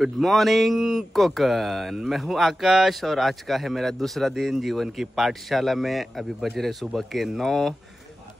Good morning Konkan. मैं हूं आकाश और आज का है मेरा दूसरा दिन जीवन की पाठशाला में। अभी बज रहे सुबह के 9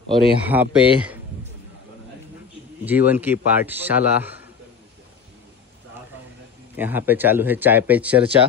और यहाँ पे जीवन की पाठशाला, यहाँ पे चालू है चाय पे चर्चा।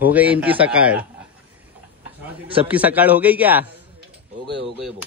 हो गई इनकी सकाळ, सबकी सकाळ हो गई क्या? हो गए वो।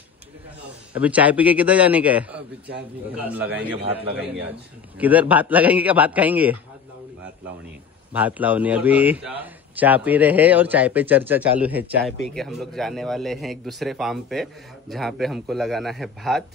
अभी चाय पी के किधर जाने का है? अभी चाय पी के हम लगाएंगे, भात लगाएंगे आज। किधर भात लगाएंगे क्या? भात खाएंगे? भात लावनी है। भात लावनी। अभी चाय पी रहे हैं और चाय पे चर्चा चालू है। चाय पी के हम लोग जाने वाले हैं एक दूसरे फार्म पे जहाँ पे हमको लगाना है भात।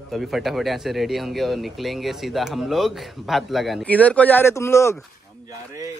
तो अभी फटाफट यहाँ से रेडी होंगे और निकलेंगे सीधा हम लोग भात लगाने। किधर को जा रहे तुम लोग? हम जा रहे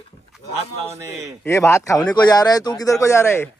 भात लावने। ये भात खाने को जा रहा है, तू किधर को जा रहा है?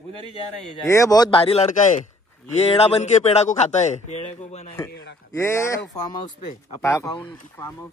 उधर ही जा रहा है ये बहुत भारी लड़का है, ये एड़ा बन के पेड़ा को खाता है। पेड़े को बना के एड़ा खाता ये फार्म हाउस पे, फार्म फार्म हाउस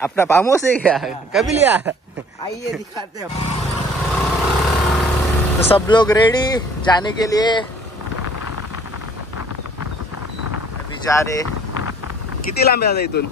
अपना फार्म हाउस है क्या? कभी लिया? आइए दिखाते हैं। तो सब लोग रेडी जाने के लिए। अभी जा रहे। किती लांब आहे इथून?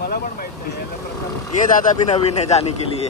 मला पण माहित नाही। ये दादा भी नवीन है जाने के लिए।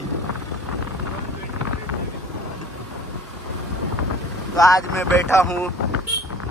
तो आज मैं बैठा हूँ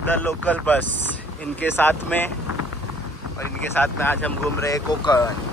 द लोकल बस इनके साथ में, और इनके साथ में आज हम घूम रहे हैं कोकण।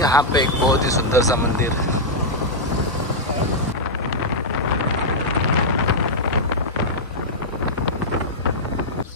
यहाँ पे एक बहुत ही सुंदर सा मंदिर है।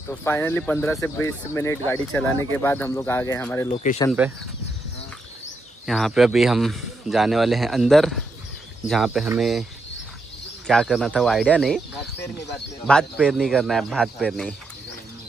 तो फाइनली 15 से 20 मिनट गाड़ी चलाने के बाद हम लोग आ गए हमारे लोकेशन पे। यहाँ पे अभी हम जाने वाले हैं अंदर, जहाँ पे हमें क्या करना था वो आइडिया नहीं। भात पेरनी करना है, भात पेरनी।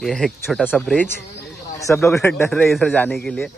ये एक छोटा सा ब्रिज, सब लोग डर रहे इधर जाने के लिए।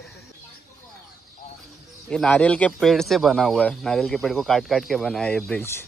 ये नारियल के पेड़ से बना हुआ है, नारियल के पेड़ को काट काट के बना है ये ब्रिज।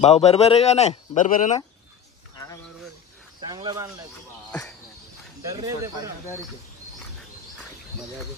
भाव बरोबर है का नहीं? बरोबर है ना?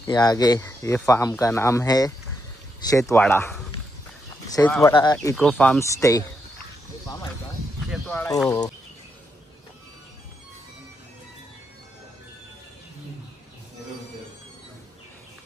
ये आगे ये फार्म का नाम है शेतवाड़ा, शेतवाड़ा इको फार्म स्टे। ओ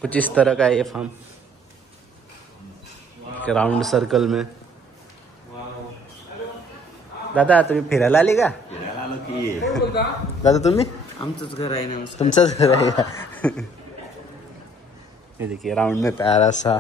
कुछ इस तरह का है ये फार्म, राउंड सर्कल में। दादा तुम्ही फिरायला आले का? दादा तुम्ही? आमचंच घर आहे ना। तुमचंच घर आहे का? ये देखिए राउंड में प्यारा सा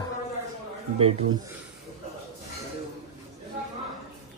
बेडरूम।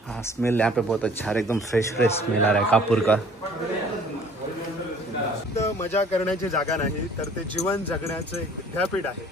हाँ स्मेल यहाँ पे बहुत अच्छा है, एकदम फ्रेश फ्रेश स्मेल आ रहा है कापूर का। मजा करण्याची जागा नाही तर ते जीवन जगण्याचं एक विद्यापीठ आहे।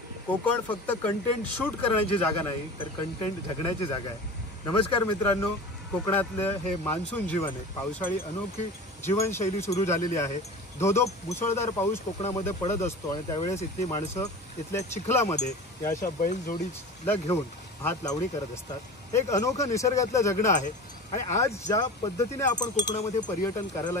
कोकण फक्त कंटेंट शूट करण्याची जागा नाही तर कंटेंट जगण्याची जागा आहे। नमस्कार मित्रांनो, कोकणातलं हे मान्सून जीवन आहे। पावसाळी अनोखी जीवनशैली सुरू झालेली आहे। धोधो मुसळधार पाऊस कोकणामध्ये पडत असतो आणि त्यावेळेस इथली माणसं इथल्या चिखलामध्ये या अशा बैलजोडीला घेऊन भात लावणी करत असतात। एक अनोखं निसर्गातलं जगणं आहे। आणि आज ज्या पद्धतीने आपण कोकणामध्ये पर्यटन करायला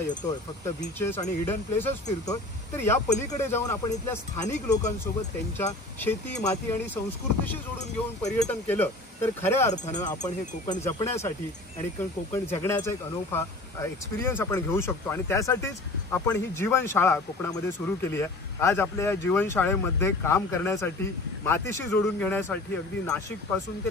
येतोय, फक्त बीचेस आणि हिडन प्लेसेस फिरतोय, तर या पलीकडे जाऊन आपण इथल्या स्थानिक लोकांसोबत त्यांच्या शेती माती आणि संस्कृतीशी जोडून घेऊन पर्यटन केलं तर खऱ्या अर्थानं आपण हे कोकण जपण्यासाठी आणि कोकण जगण्याचा एक अनोखा एक्सपिरियन्स आपण घेऊ शकतो। आणि त्यासाठीच आपण ही जीवनशाळा कोकणामध्ये सुरू केली आहे। आज आपल्या या जीवनशाळेमध्ये काम करण्यासाठी, मातीशी जोडून घेण्यासाठी अगदी नाशिकपासून ते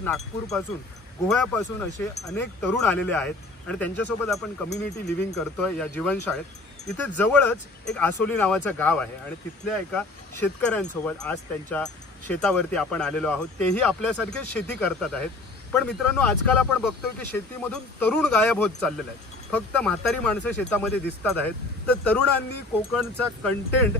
नागपूरपासून, गोव्यापासून असे अनेक तरुण आलेले आहेत आणि त्यांच्यासोबत आपण कम्युनिटी लिव्हिंग करतोय या जीवनशाळेत। इथे जवळच एक आसोली नावाचं गाव आहे आणि तिथल्या एका शेतकऱ्यांसोबत आज त्यांच्या शेतावरती आपण आलेलो आहोत। तेही आपल्यासारखे शेती करतात आहेत। पण मित्रांनो, आजकाल आपण बघतोय की शेतीमधून तरुण गायब होत चाललेले आहेत। फक्त म्हातारी माणसं शेतामध्ये दिसतात आहेत। तर तरुणांनी कोकणचा कंटेंट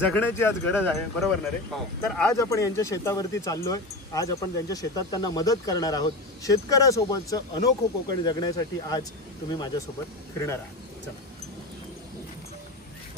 जगण्याची आज गरज आहे, बरोबर ना रे? तर आज आपण यांच्या शेतावरती चाललोय। आज आपण त्यांच्या शेतात त्यांना मदत करणार आहोत। शेतकऱ्यासोबतचं अनोखं कोकण जगण्यासाठी आज तुम्ही माझ्यासोबत फिरणार आहात। चला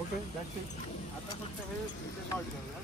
ओके, आता फक्त हे शॉर्ट घेऊया।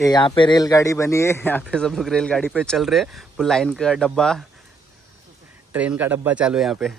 ये यहाँ पे रेलगाड़ी बनी है, यहाँ पे सब लोग रेलगाड़ी पे चल रहे हैं। पूरा लाइन का डब्बा, ट्रेन का डब्बा चालू है यहाँ पे।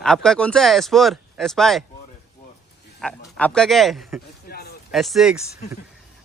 आपका कौन सा है? S4, S5? आपका क्या है? S6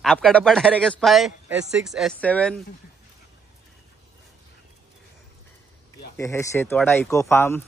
आपका डब्बा डायरेक्ट S5 S6 S7। ये है शेतवाड़ा इको फार्म,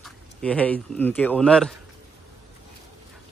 ये है इनके ओनर।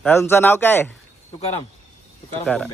दादा तुमचं नाव काय आहे? तुकाराम तुकाराम.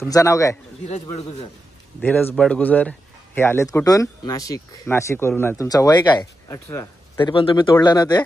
तुमचं नाव काय? धीरज बडगुजर, धीरज बडगुजर. हे आलेत कुठून? नाशिक. नाशिकवरून आहे. तुमचं वय काय? 18. तरी पण तुम्ही तोडलं ना ते.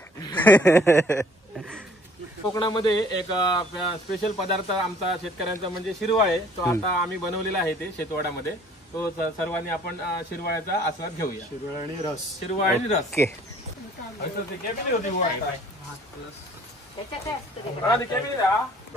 कोकणामध्ये एक स्पेशल पदार्थ आमचा शेतकऱ्यांचा म्हणजे शिरवाळ आहे. तो आता आम्ही बनवलेला आहे ते शेतवाड्यामध्ये. तो सर्वांनी आपण शिरवाळ्याचा आस्वाद घेऊया. शिरवाळ आणि रस. शिरवाळ आणि रस. ओके.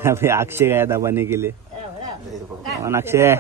अभी अक्षय गया दबाने के लिए. कौन अक्षय?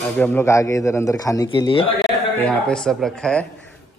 अभी हम लोग आ गए इधर अंदर खाने के लिए. यहाँ पे सब रखा है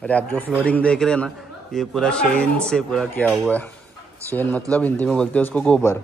और आप जो फ्लोरिंग देख रहे हैं ना, ये पूरा शेन से पूरा किया हुआ है. शेन मतलब हिंदी में बोलते हैं उसको गोबर.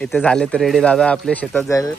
इथे झाले तर रेडी दादा आपले शेतात जायला.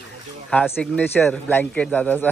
हा सिग्नेचर ब्लँकेट दादाचा.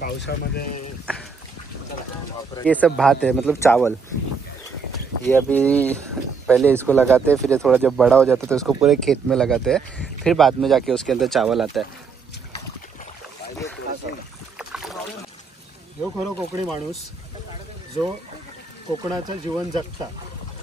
पावसामध्ये ये सब भात है मतलब चावल. ये अभी पहले इसको लगाते हैं, फिर ये थोड़ा जब बड़ा हो जाता है तो इसको पूरे खेत में लगाते हैं, फिर बाद में जाके उसके अंदर चावल आता है. जो खरो कोकणी माणूस जो कोकणाचं जीवन जगता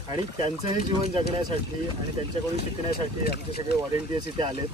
आणि त्यांचं हे जीवन जगण्यासाठी आणि त्यांच्याकडून शिकण्यासाठी आमचे सगळे व्हॉलेंटियर्स इथे आलेत.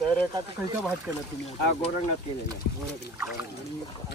तर का खयचा भात केला तुम्ही? हा गोरंगात केलेला.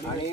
आणि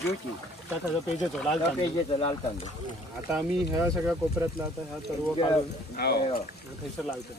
ज्योती का त्याचा पेजेचं लाल तांदूळ. पेजेचं लाल तांदूळ. आता आम्ही ह्या सगळ्या कोपऱ्यातला आता ह्या सर्व काढून थैसर लावतो.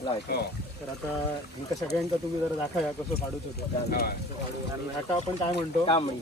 तर आता ह्यांका सगळ्यांका तुम्ही जरा दाखवा कसं काढूच होतं. आणि आता आपण काय म्हणतो? कांबळी.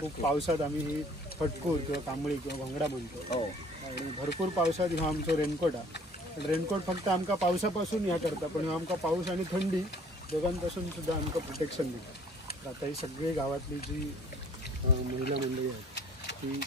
खूप पावसात आम्ही ही फटकूर किंवा कांबळी किंवा भंगडा म्हणतो. आणि भरपूर पावसात ह्यो आमचो रेनकोट आहे. रेनकोट फक्त आमका पावसापासून ह्या करता, पण ह्यो आमका पाऊस आणि थंडी दोघांपासून सुद्धा आमका प्रोटेक्शन दिता. आता ही सगळी गावातली जी महिला मंडळी आहेत ती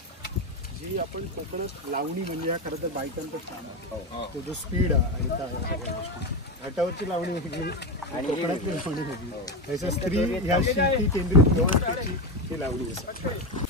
जी आपण कोकणात लावणी म्हणजे हा खरं तर बायकांचाच काम आहे. तो जो स्पीड आहे आणि त्या सगळ्या गोष्टी घाटावरची लावणी वेगळी आणि कोकणातली लावणी वेगळी. त्याच्या स्त्री ह्या शेती केंद्रित घेऊन त्याची ही लावणी असते.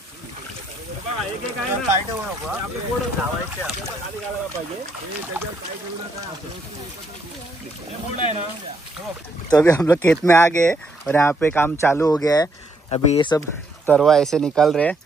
तो अभी हम लोग खेत में आ गए और यहाँ पे काम चालू हो गया है. अभी ये सब तरवा ऐसे निकाल रहे हैं.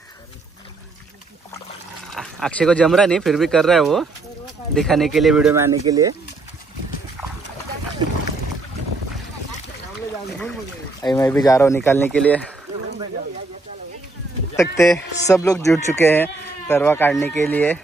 अक्षय को जम रहा नहीं, फिर भी कर रहा है वो दिखाने के लिए, वीडियो में आने के लिए. अभी मैं भी जा रहा हूँ निकालने के लिए. सकते सब लोग जुट चुके हैं तरवा काटने के लिए.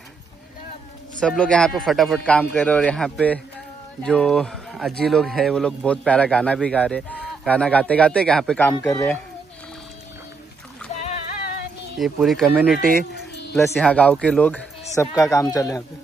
सब लोग यहाँ पे फटाफट काम कर रहे हैं. और यहाँ पे जो अज्जी लोग हैं वो लोग बहुत प्यारा गाना भी गा रहे. गाना गाते गाते यहाँ पे काम कर रहे हैं. ये पूरी कम्युनिटी प्लस यहाँ गांव के लोग सबका काम चल रहा है यहाँ पे.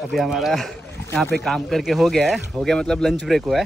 अभी हमारा यहाँ पे काम करके हो गया है. हो गया मतलब लंच ब्रेक हुआ है.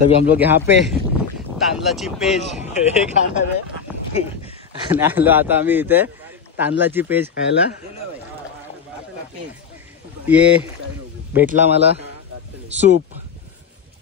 तभी हम लोग यहाँ पे तांदळाची पेज हे खाणार आहे. आणि आलो आता आम्ही इथे तांदळाची पेज खायला. ये भेटला मला सूप,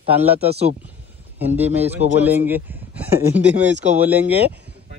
तांदळाचा सूप. हिंदी में इसको बोलेंगे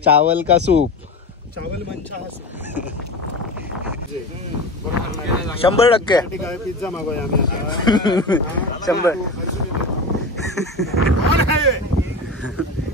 चावल का सूप. चावल मंचा हा सूप. 100% पिझ्झा मागवूया आम्ही आता. 100.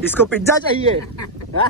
इसको पिज्जा चाहिए. हाँ?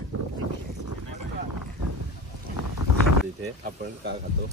आपण काय खातो?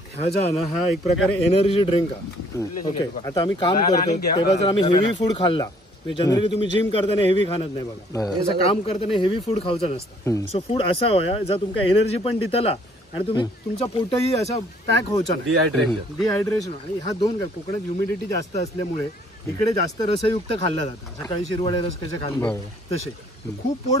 हा जा ना हा एक प्रकारे एनर्जी ड्रिंक आहे. ओके, आता आम्ही काम करतो तेव्हा जर आम्ही हेवी फूड खाल्ला, जनरली तुम्ही जिम करताना हेवी खाणत नाही बघा. असं काम करताना हेवी फूड खायचं नसतं. सो फूड असा होया जर तुमका एनर्जी पण दितला आणि तुम्ही तुमचा पोटही असा पॅक व्हायचा नाही. डिहायड्रेशन. आणि हा दोन कोकणात ह्युमिडिटी जास्त असल्यामुळे इकडे जास्त रसयुक्त खाल्ला जातं. सकाळी शिरवाळे रस कसे खाल्ले तसे खूप पोट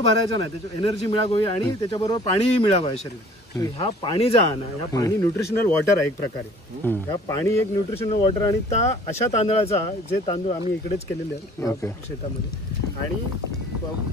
भरायचं नाही, त्याच्यात एनर्जी मिळावी आणि त्याच्याबरोबर पाणीही मिळावं शरीर. तर ह्या पाणी जा ना, ह्या पाणी न्यूट्रिशनल वॉटर आहे एक प्रकारे. ह्या पाणी एक न्यूट्रिशनल वॉटर आणि त्या अशा तांदळाचा, जे तांदूळ आम्ही इकडेच केलेले आहेत या शेतामध्ये, आणि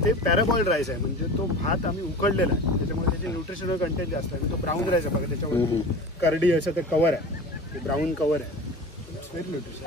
ते पॅराबॉइल्ड राईस आहे, म्हणजे तो भात आम्ही उकडलेला आहे, त्याच्यामुळे त्याचे न्यूट्रिशनल कंटेंट जास्त आहे. तो ब्राऊन राईस आहे बघा, त्याच्यावर करडी असं ते कवर आहे, ते ब्राऊन कवर आहे, व्हेरी न्यूट्रिशन.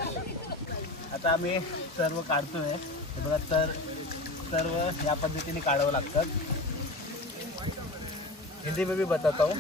आता आम्ही सर्व काढतोय हे बघा. तर सर्व या पद्धतीने काढावं लागतात. हिंदी में भी बताता हूँ.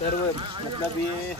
सर्व मतलब ये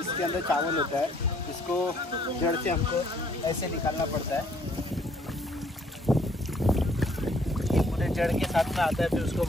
इसके अंदर चावल होता है, इसको जड़ से हमको ऐसे निकालना पड़ता है. ये पूरे जड़ के साथ में आता है. फिर उसके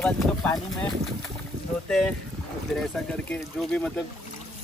बाद इसको पानी में धोते हैं. फिर ऐसा करके जो भी मतलब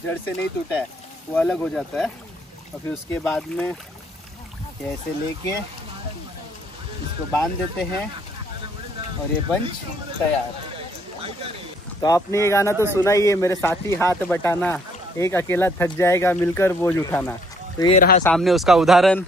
जड़ से नहीं टूटा है वो अलग हो जाता है. और फिर उसके बाद में ऐसे लेके इसको बांध देते हैं और ये बंच तैयार. तो आपने ये गाना तो सुना ही है, मेरे साथी हाथ बटाना, एक अकेला थक जाएगा मिलकर बोझ उठाना. तो ये रहा सामने उसका उदाहरण.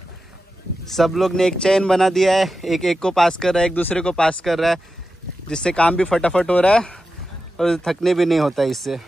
सब लोग ने एक चेन बना दिया है, एक एक को पास कर रहा है, एक दूसरे को पास कर रहा है, जिससे काम भी फटाफट हो रहा है और थकने भी नहीं होता इससे.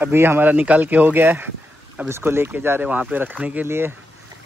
अभी हमारा निकाल के हो गया है. अब इसको लेके जा रहे हैं वहाँ पे रखने के लिए.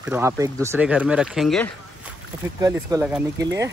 फिर वहाँ पे एक दूसरे घर में रखेंगे और फिर कल इसको लगाने के लिए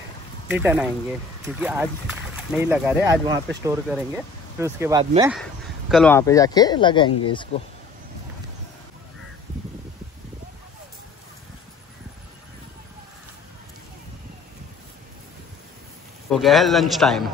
रिटर्न आएंगे, क्योंकि आज नहीं लगा रहे, आज वहाँ पे स्टोर करेंगे. फिर उसके बाद में कल वहाँ पे जाके लगाएंगे इसको. हो गया है लंच टाइम.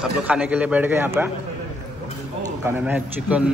सब लोग खाने के लिए बैठ गए यहाँ पे. खाने में चिकन,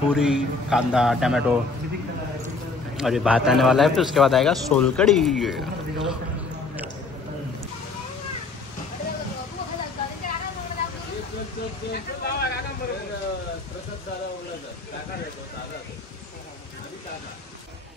पूरी, कांदा, टमाटो और ये भात आने वाला है. फिर उसके बाद आएगा सोलकड़ी.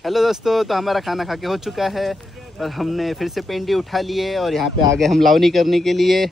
हेलो दोस्तों, तो हमारा खाना खा के हो चुका है और हमने फिर से पेंडी उठा लिए और यहाँ पे आ गए हम लावनी करने के लिए.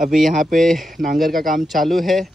अभी यहाँ पे नांगर का काम चालू है,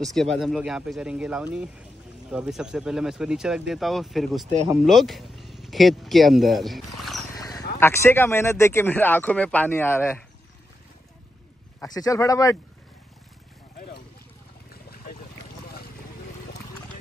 उसके बाद हम लोग यहाँ पे करेंगे लावनी. तो अभी सबसे पहले मैं इसको नीचे रख देता हूँ, फिर घुसते हैं हम लोग खेत के अंदर. अक्षय का मेहनत देख के मेरे आंखों में पानी आ रहा है. अक्षय चल फटाफट.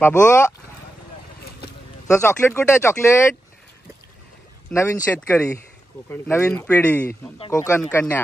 बाबू तो चॉकलेट कुठे आहे? चॉकलेट. नवीन शेतकरी, नवीन पिढी, कोकण कन्या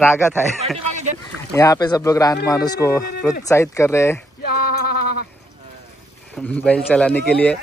रागत है. यहाँ पे सब लोग रान मानुस को प्रोत्साहित कर रहे हैं बैल चलाने के लिए.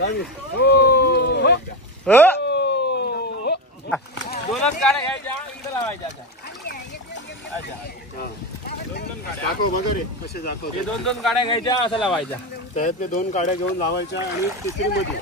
दोन दोन गाड्या घ्यायच्या, असं लावायच्या. त्यातले 2 काड्या घेऊन लावायच्या आणि तिसरी मध्ये.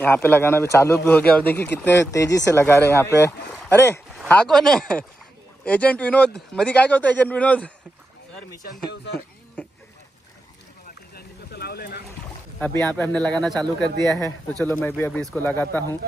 यहाँ पे लगाना भी चालू भी हो गया और देखिए कितने तेजी से लगा रहे हैं यहाँ पे. अरे हा कौन है? एजेंट विनोद. मध्ये काय करतो एजेंट विनोद? अभी यहाँ पे हमने लगाना चालू कर दिया है, तो चलो मैं भी अभी इसको लगाता हूँ.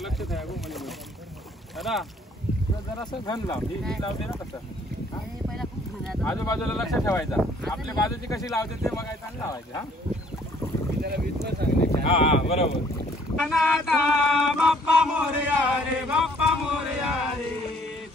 लक्ष ठेवा दादा, जरासं घन लाव. लावते ना तसं आजूबाजूला लक्ष ठेवायचा. आपल्या बाजूची कशी लावते ते बघायचं आणि लावायचे. हा हा बरोबर. बाप्पा मोरया रे, बाप्पा मोरया रे,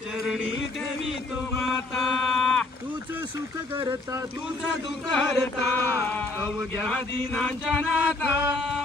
चरणी देवी तू माता, तुझं सुख करता, तुझं दुःख हरता, अवघ्या दिनांच्या नाथा.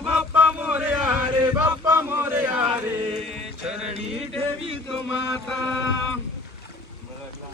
बाप्पा मोरया रे, बाप्पा मोरया रे, चरणी देवी तू माता.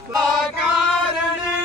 कारणे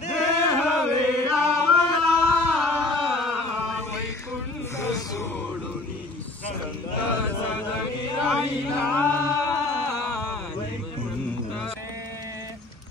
देह वेळावला, वैकुंठ सोडून संताचा जगी राहिला.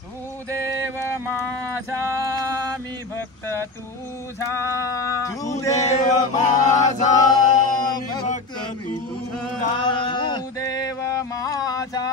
तू देव माझा, मी भक्त तुझा. तू देव माझा, मी भक्त तुझा. तू देव माझा,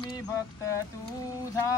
मी भक्त तुझा.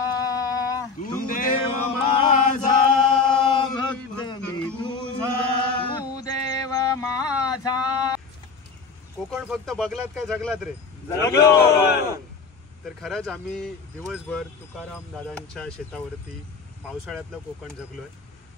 तू देव माझा, भक्त मी तुझा. तू देव कोकण फक्त बघलात काय जगलात रे? तर खरंच आम्ही दिवसभर तुकाराम दादांच्या शेतावरती पावसाळ्यातलं कोकण जगलोय.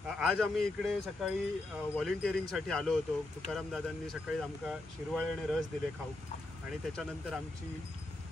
आज आम्ही इकडे सकाळी व्हॉलेंटिअरिंगसाठी आलो होतो. तुकाराम दादांनी सकाळी आमका शिरवाळे रस दिले खाऊ आणि त्याच्यानंतर आमची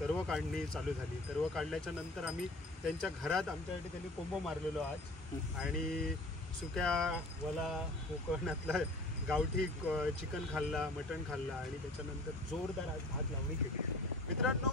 तरव काढणी चालू झाली. तरव काढल्याच्या नंतर आम्ही त्यांच्या घरात आमच्यासाठी त्यांनी कोंबो मारलेलो आज आणि सुक्या वला कोकणातला गावठी चिकन खाल्ला, मटण खाल्ला आणि त्याच्यानंतर जोरदार आज भात लावणी केली. मित्रांनो,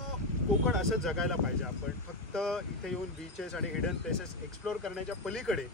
कोकण असं जगायला पाहिजे. आपण फक्त इथे येऊन बीचेस आणि हिडन प्लेसेस एक्सप्लोअर करण्याच्या पलीकडे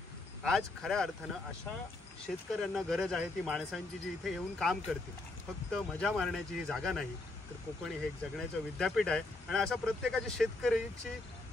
आज खऱ्या अर्थानं अशा शेतकऱ्यांना गरज आहे ती माणसांची जी इथे येऊन काम करतील. फक्त मजा मारण्याची ही जागा नाही, तर कोकण हे एक जगण्याचं विद्यापीठ आहे आणि अशा प्रत्येकाची शेतकऱ्याची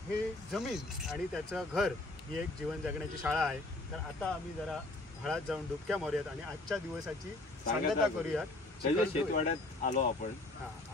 ही जमीन आणि त्याचं घर ही एक जीवन जगण्याची शाळा आहे. तर आता आम्ही जरा भाळात जाऊन डुबक्या मारूयात आणि आजच्या दिवसाची सांगता करूयात. शेतवाड्यात आलो आपण.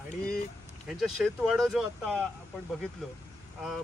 आणि ह्यांच्या शेतवाडं जो आता आपण बघितलो,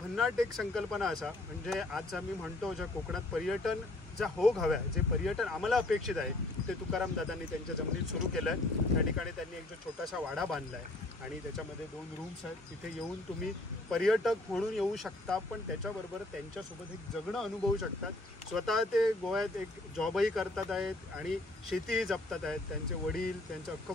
भन्नाट एक संकल्पना असा, म्हणजे आज आम्ही म्हणतो ज्या कोकणात पर्यटन ज्या होग हव्या, जे पर्यटन आम्हाला अपेक्षित आहे ते तुकाराम दादांनी त्यांच्या जमिनीत सुरू केलं आहे. त्या ठिकाणी त्यांनी एक जो छोटासा वाडा बांधला आहे आणि त्याच्यामध्ये 2 रूम्स आहेत. तिथे येऊन तुम्ही पर्यटक म्हणून येऊ शकता, पण त्याच्याबरोबर त्यांच्यासोबत एक जगणं अनुभवू शकतात. स्वतः ते गोव्यात एक जॉबही करतात आहेत आणि शेतीही जपतात आहेत. त्यांचे वडील, त्यांचं अख्खं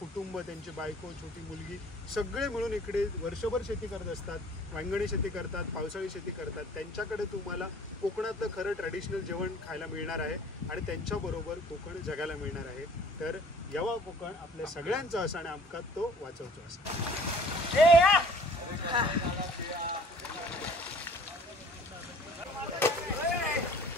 कुटुंब, त्यांची बायको, छोटी मुलगी सगळे मिळून इकडे वर्षभर शेती करत असतात. वांगणी शेती करतात, पावसाळी शेती करतात. त्यांच्याकडे तुम्हाला कोकणातलं खरं ट्रॅडिशनल जेवण खायला मिळणार आहे आणि त्यांच्याबरोबर कोकण जगायला मिळणार आहे. तर यावा कोकण आपल्या सगळ्यांचं असं आणि आमका तो वाचवतो असं.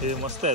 हे मस्त आहे.